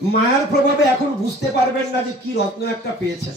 মায়ার প্রভাবে এখন বুঝতে পারবেন না যে কি রত্ন একটা পেয়েছেন।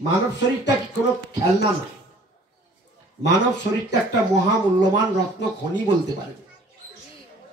মানব শরীরটা কি কোনো খেলনা নয়, মানব শরীরটা একটা মহামূল্যবান রত্ন খনি বলতে পারেন।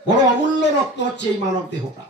বড় অমূল্য রত্ন হচ্ছে এই মানব দেহটা।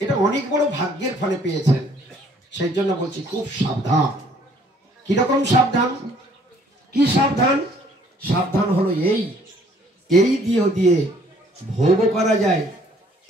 এটা অনেক বড় ভাগ্যের ফলে পেয়েছেন। সেই জন্য বলছি খুব সাবধান। কিরকম সাবধান? কি সাবধান? সাবধান হলো এই দেহ দিয়ে ভোগও করা যায়,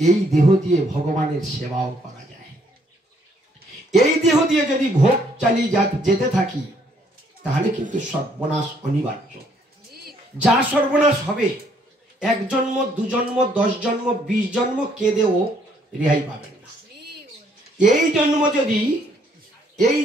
এই দেহ দিয়ে ভগবানের সেবাও করা যায়। এই দেহ দিয়ে যদি ভোগ চালিয়ে যেতে থাকি তাহলে কিন্তু সর্বনাশ অনিবার্য। যা সর্বনাশ হবে, 1 জন্ম 2 জন্ম 10 জন্ম 20 জন্ম কেঁদেও রেহাই পাবেন না। এই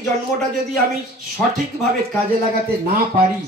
জন্মটা যদি আমি সঠিকভাবে কাজে লাগাতে না পারি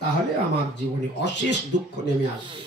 তাহলে আমার জীবনে অশেষ দুঃখ নেমে আসবে।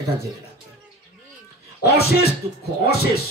এটা জেনে রাখবেন, অশেষ দুঃখ, অশেষ।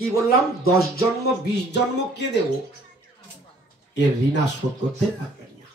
কি বললাম? 10 জন্ম 20 জন্ম কেঁদেও এর ঋণ শোধ করতে পারবেন না।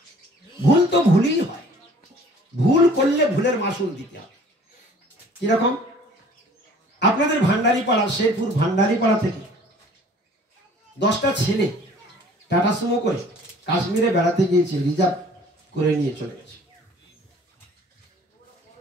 ভুল তো ভুলই হয়, ভুল করলে ভুলের মাসুল দিতে হবে। কিরকম? আপনাদের ভান্ডারীপাড়া, শেরপুর ভান্ডারীপাড়া থেকে 10টা ছেলে টাটা সুমো করে কাশ্মীরে বেড়াতে গিয়েছে, রিজার্ভ করে নিয়ে চলে গেছে।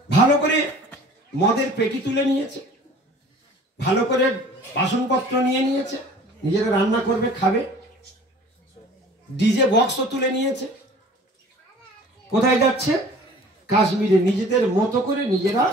ভালো করে মদের পেটি তুলে নিয়েছে, ভালো করে বাসনপত্র নিয়ে নিয়েছে, নিজেরা রান্না করবে খাবে, ডিজে বক্সও তুলে নিয়েছে। কোথায় যাচ্ছে? কাশ্মীরে নিজেদের মতো করে নিজেরা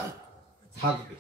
থাকবে।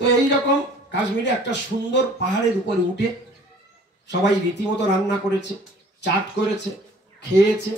তো এইরকম কাশ্মীরে একটা সুন্দর পাহাড়ের উপরে উঠে সবাই রীতিমতো রান্না করেছে, চাট করেছে, খেয়েছে,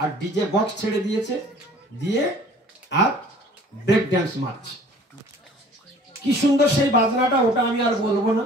আর ডিজে বক্স ছেড়ে দিয়েছে, দিয়ে আর ব্রেক ড্যান্স মারছে। কি সুন্দর সেই বাজনাটা, ওটা আমি আর বলবো না।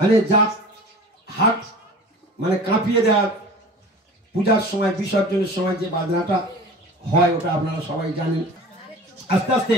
মানে যা হাত মানে কাঁপিয়ে দেওয়ার, পূজার সময় বিসর্জনের সময় যে বাজনাটা হয় ওটা আপনারা সবাই জানেন। আস্তে আস্তে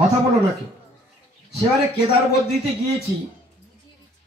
কথা বলো না কেউ। সেবারে কেদার বদ্রীতে গিয়েছি,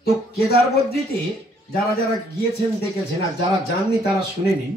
তো কেদার বদ্রীতে যারা যারা গিয়েছেন দেখেছেন, আর যারা যাননি তারা শুনে নিন।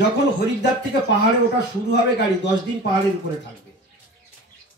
যখন হরিদ্বার থেকে পাহাড়ে ওঠা শুরু হবে, গাড়ি 10 দিন পাহাড়ের উপরে থাকবে।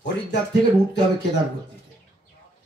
হরিদ্বার থেকে উঠতে হবে কেদার বদ্রীতে,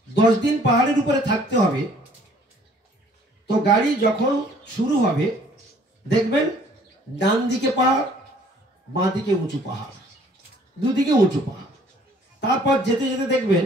10 দিন পাহাড়ের উপরে থাকতে হবে। তো গাড়ি যখন শুরু হবে দেখবেন ডান দিকে পাহাড়, বাঁ দিকে উঁচু পাহাড়, দুদিকে উঁচু পাহাড়। তারপর যেতে যেতে দেখবেন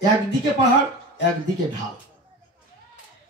একদিকে পাহাড়, একদিকে ঢাল।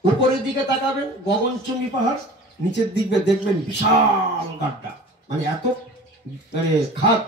উপরের দিকে তাকাবেন গগনচুম্বী পাহাড়, নিচের দিকে দেখবেন বিশাল গাড্ডা, মানে এত মানে খাত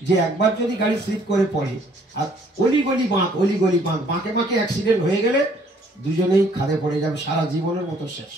যে একবার যদি গাড়ি স্লিপ করে পড়ে, আর অলিগলি বাঁক, বাঁকে বাঁকে অ্যাক্সিডেন্ট হয়ে গেলে দুজনেই খাদে পড়ে যাবে, সারা জীবনের মতো শেষ।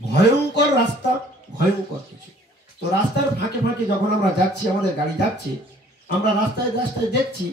ভয়ঙ্কর রাস্তা, ভয়ঙ্কর কিছু। তো রাস্তার ফাঁকে ফাঁকে যখন আমরা যাচ্ছি, আমাদের গাড়ি যাচ্ছে, আমরা রাস্তায় রাস্তায় দেখছি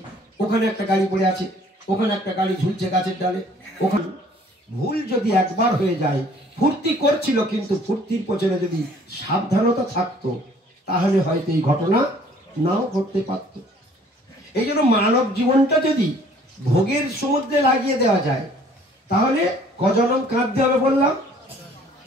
ওখানে একটা গাড়ি পড়ে আছে, ওখানে একটা গাড়ি ঝুলছে গাছের ডালে, ওখানে। ভুল যদি একবার হয়ে যায়, ফুর্তি করছিল কিন্তু ফুর্তির পেছনে যদি সাবধানতা থাকতো তাহলে হয়তো এই ঘটনা নাও ঘটতে পারত। এই জন্য মানব জীবনটা যদি ভোগের সমুদ্রে লাগিয়ে দেওয়া যায় তাহলে কজনম কাঁদতে হবে বললাম?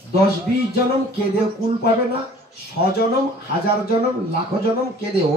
10-20 জনম কেঁদেও কুল পাবে না, 100 জনম 1000 জনম লাখ জনম কেঁদেও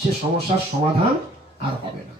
সে সমস্যার সমাধান আর হবে না।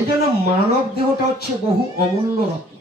এই জন্য মানব দেহটা হচ্ছে বহু অমূল্য রত্ন।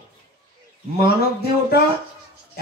মানব দেহটা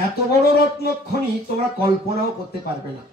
এত বড় রত্ন খনি তোমরা কল্পনাও করতে পারবে না।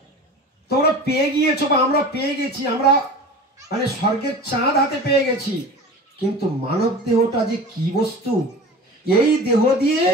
তোমরা পেয়ে গিয়েছো বা আমরা পেয়ে গেছি, আমরা মানে স্বর্গের চাঁদ হাতে পেয়ে গেছি, কিন্তু মানব দেহটা যে কি বস্তু, এই দেহ দিয়ে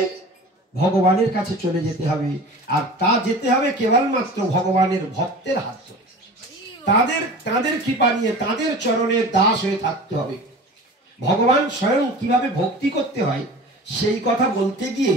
ভগবানের কাছে চলে যেতে হবে। আর তা যেতে হবে কেবলমাত্র ভগবানের ভক্তের হাত ধরে, তাদের কৃপা নিয়ে তাদের চরণের দাস হয়ে থাকতে হবে। ভগবান স্বয়ং কিভাবে ভক্তি করতে হয় সেই কথা বলতে গিয়ে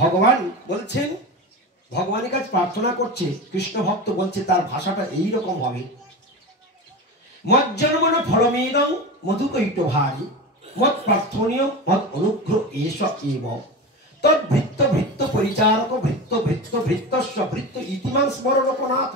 ভগবান বলছেন, ভগবানের কাছে প্রার্থনা করছে, কৃষ্ণ ভক্ত বলছে, তার ভাষাটা এইরকম হবে। মজ্জন্মন ফলমেদং মধুকৈট ভারী মত প্রার্থনীয় মত অনুগ্রহ এস এব তদ ভৃত্য ভৃত্য পরিচারক ভৃত্য ভৃত্য ভৃত্যস্ব ভৃত্য ইতিমান স্মরণপনাথ।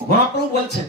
মহাপ্রভু বলছেন